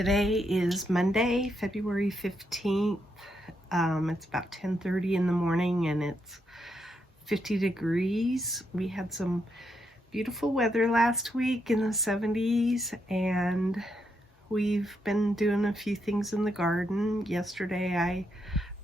Today is Monday, February 15th. It's about 10:30 in the morning and it's 50 degrees. We had some beautiful weather last week in the 70s and we've been doing a few things in the garden. Yesterday I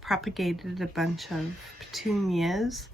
propagated a bunch of petunias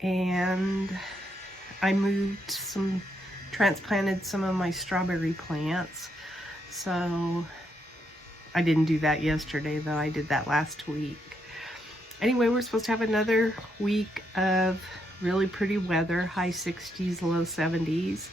and I transplanted some of my strawberry plants. So I didn't do that yesterday though, I did that last week. Anyway, we're supposed to have another week of really pretty weather, high 60s, low 70s.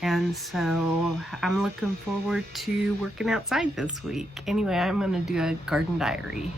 And so I'm looking forward to working outside this week. Anyway, I'm gonna do a garden diary.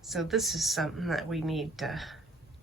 So this is something that we need to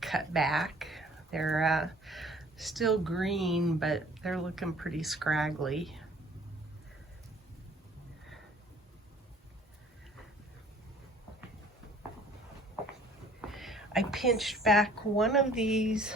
cut back. They're still green, but they're looking pretty scraggly. I pinched back one of these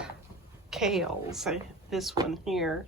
kales, this one here.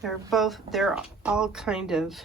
They're all kind of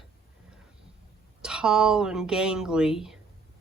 tall and gangly,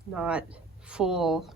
not full.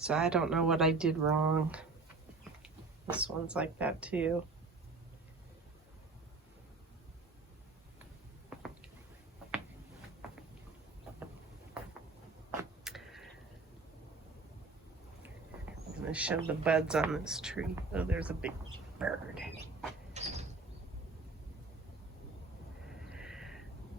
So I don't know what I did wrong. This one's like that too. I'm gonna show the buds on this tree. Oh, there's a big bird.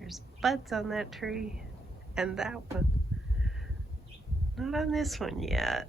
There's buds on that tree and that one. Not on this one yet,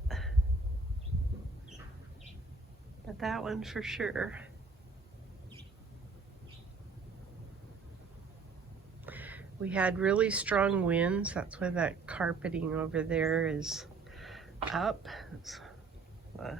but that one for sure. We had really strong winds, that's why that carpeting over there is up. The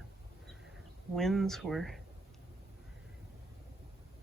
winds were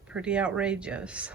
pretty outrageous.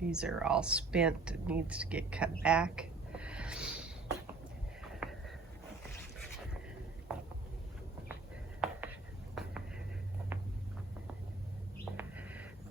These are all spent, it needs to get cut back.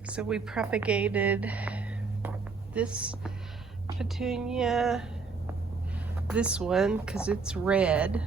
So we propagated this petunia, this one, because it's red.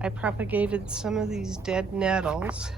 I propagated some of these dead nettles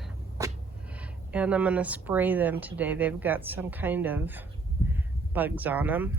and I'm gonna spray them today. They've got some kind of bugs on them.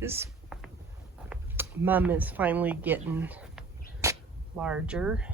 This mum is finally getting larger.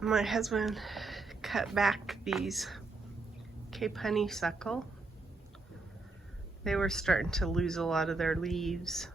My husband cut back these Cape honeysuckle. They were starting to lose a lot of their leaves.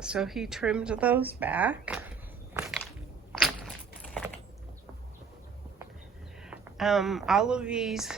So he trimmed those back. All of these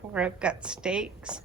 where I've got stakes,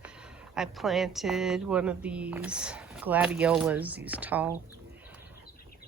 I planted one of these gladiolas, these tall.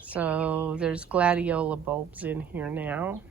So there's gladiola bulbs in here now.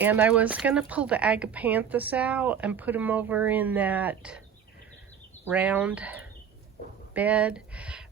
And I was gonna pull the agapanthus out and put them over in that round bed.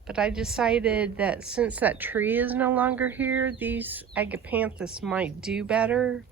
But I decided that since that tree is no longer here, these agapanthus might do better.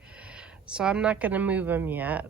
So I'm not gonna move them yet.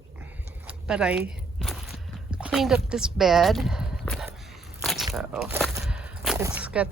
But I cleaned up this bed. So it's got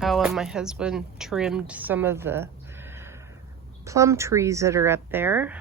and my husband trimmed some of the plum trees that are up there.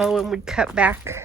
Oh, and we cut back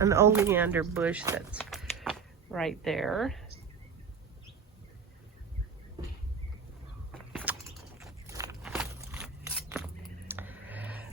an oleander bush that's right there.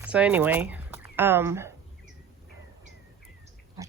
So anyway, I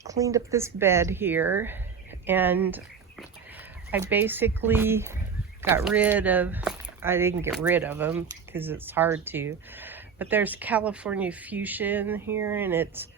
cleaned up this bed here and I basically got rid of, I didn't get rid of them because it's hard to, but there's California fuchsia in here and it's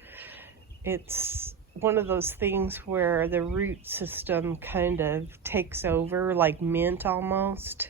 one of those things where the root system kind of takes over, like mint almost.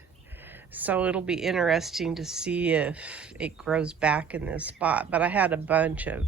So it'll be interesting to see if it grows back in this spot. But I had a bunch of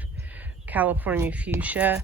California fuchsia,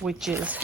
which is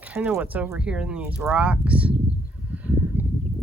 kind of what's over here in these rocks.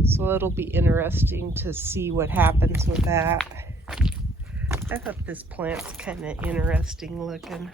So it'll be interesting to see what happens with that. I thought this plant's kind of interesting looking.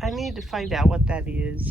I need to find out what that is.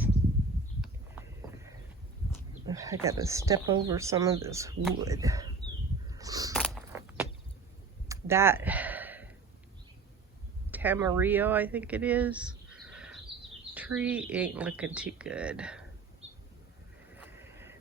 I gotta step over some of this wood. That Tamarillo, I think it is, tree ain't looking too good.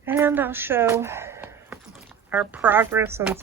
And I'll show our progress on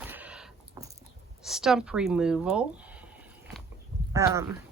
stump removal.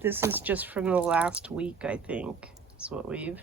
This is just from the last week, I think. That's what we've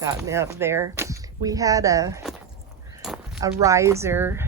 gotten out of there. We had a riser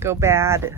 go bad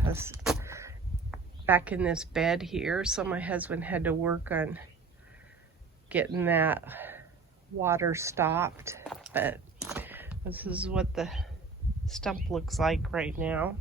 back in this bed here, so my husband had to work on getting that water stopped. But this is what the stump looks like right now.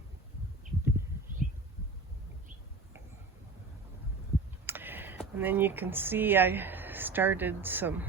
And then you can see I started some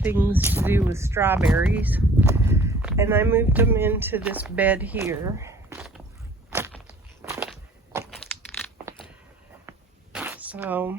things to do with strawberries, and I moved them into this bed here. So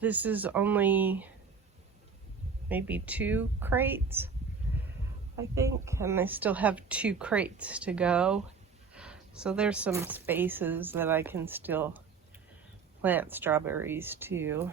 this is only maybe 2 crates, I think, and I still have 2 crates to go. So there's some spaces that I can still plant strawberries too.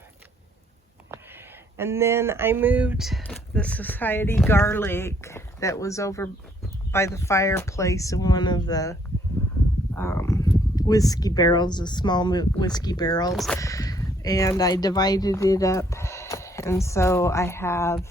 And then I moved the society garlic that was over by the fireplace in one of the whiskey barrels, the small whiskey barrels, and I divided it up. And so I have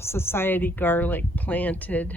society garlic planted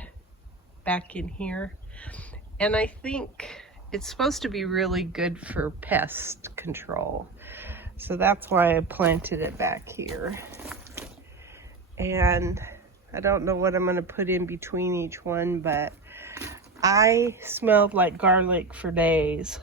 back in here. And I think it's supposed to be really good for pest control. So that's why I planted it back here. And I don't know what I'm going to put in between each one, but I smelled like garlic for days.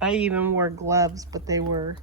I even wore gloves, but they were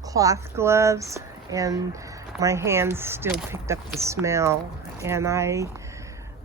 cloth gloves, and my hands still picked up the smell. And I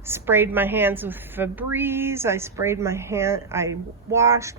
sprayed my hands with Febreze. I sprayed my hand, I washed,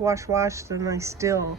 and I still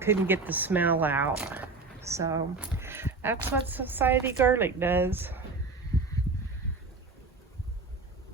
couldn't get the smell out. So that's what society garlic does.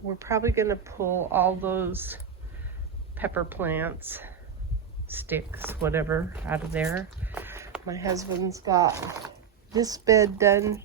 We're probably gonna pull all those pepper plants, sticks, whatever, out of there. My husband's got this bed done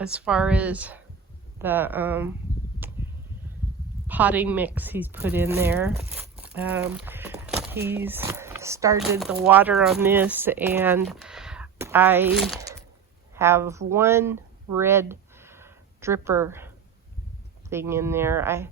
as far as the potting mix he's put in there. He's started the water on this, and I have one red dripper thing in there.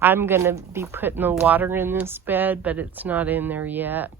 I'm gonna be putting the water in this bed, but it's not in there yet.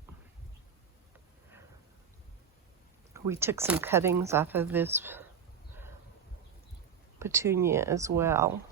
We took some cuttings off of this petunia as well.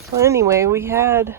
So anyway, we had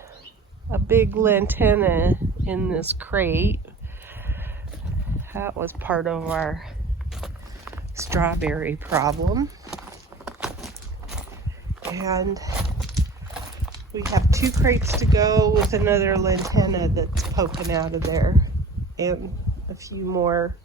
a big lantana in this crate. That was part of our strawberry problem. And we have 2 crates to go with another lantana that's poking out of there, and a few more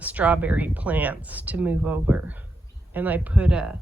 strawberry plants to move over. And I put a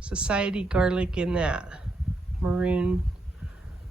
society garlic in that maroon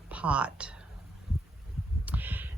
pot.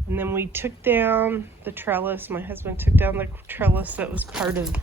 And then we took down the trellis. My husband took down the trellis that was part of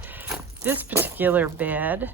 this particular bed.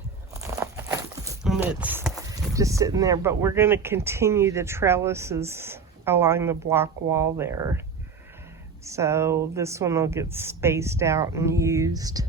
And it's just sitting there, but we're going to continue the trellises along the block wall there. So this one will get spaced out and used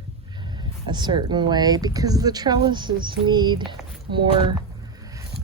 a certain way because the trellises need more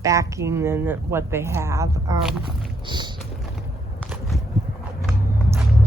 backing than what they have.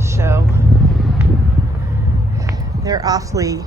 So they're awfully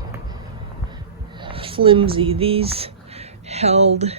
flimsy. These held,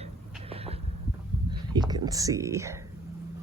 you can see,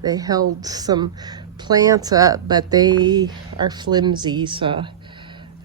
they held some plants up, but they are flimsy, so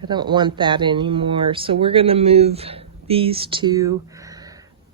I don't want that anymore. So we're gonna move these two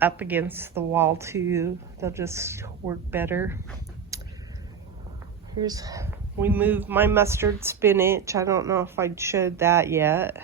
up against the wall too. They'll just work better. We moved my mustard spinach. I don't know if I showed that yet.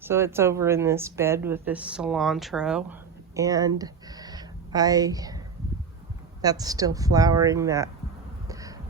So it's over in this bed with this cilantro, and that's still flowering, that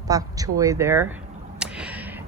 bok choy there.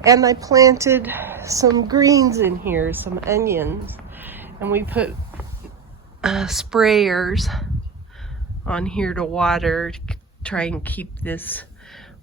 And I planted some greens in here, some onions, and we put sprayers on here to water to try and keep this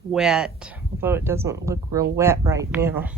wet, although it doesn't look real wet right now.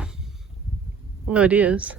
Oh, it is.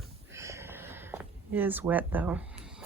It is wet though.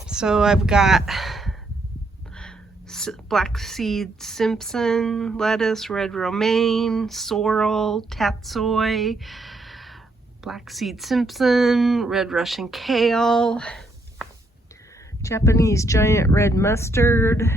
So I've got black seed Simpson lettuce, red romaine, sorrel, tatsoi, black seed Simpson, red Russian kale, Japanese giant red mustard,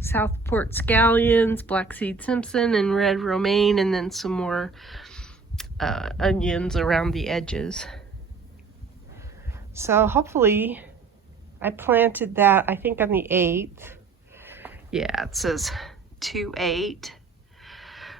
Southport scallions, black seed Simpson, and red romaine, and then some more onions around the edges. So hopefully, I planted that, I think on the 8th. Yeah, it says 2/8.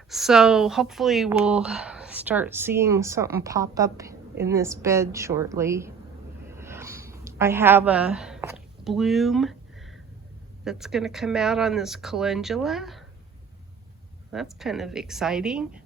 So hopefully we'll start seeing something pop up in this bed shortly. I have a bloom that's going to come out on this calendula. That's kind of exciting.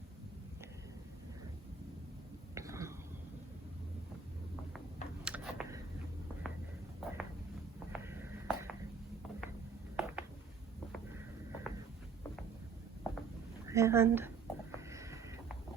And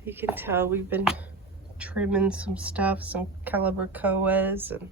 you can tell we've been trimming some stuff, some calabricoas and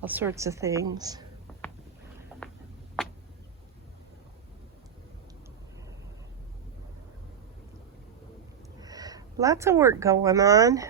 all sorts of things. Lots of work going on.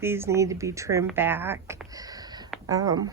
These need to be trimmed back. I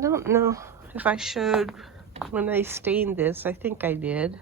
don't know if I showed when I stained this. I think I did.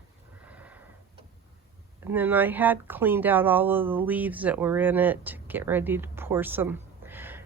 And then I had cleaned out all of the leaves that were in it to get ready to pour some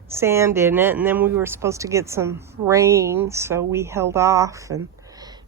sand in it. And then we were supposed to get some rain, so we held off, and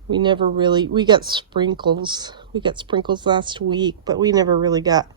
we got sprinkles. We got sprinkles last week, but we never really got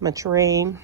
much rain.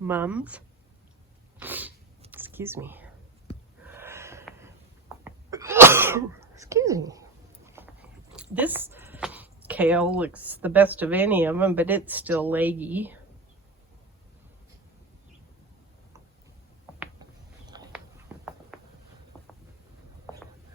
Mums. Excuse me. Excuse me. This kale looks the best of any of them, but it's still leggy.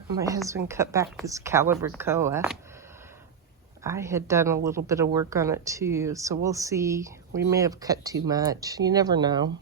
My husband cut back this calabricoa. I had done a little bit of work on it too, so we'll see. We may have cut too much. You never know.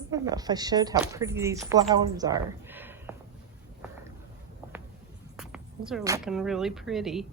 I don't know if I showed how pretty these flowers are. These are looking really pretty.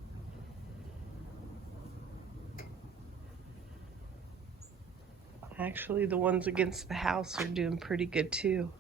Actually, the ones against the house are doing pretty good too.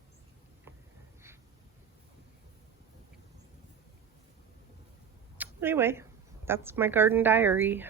Anyway, that's my garden diary.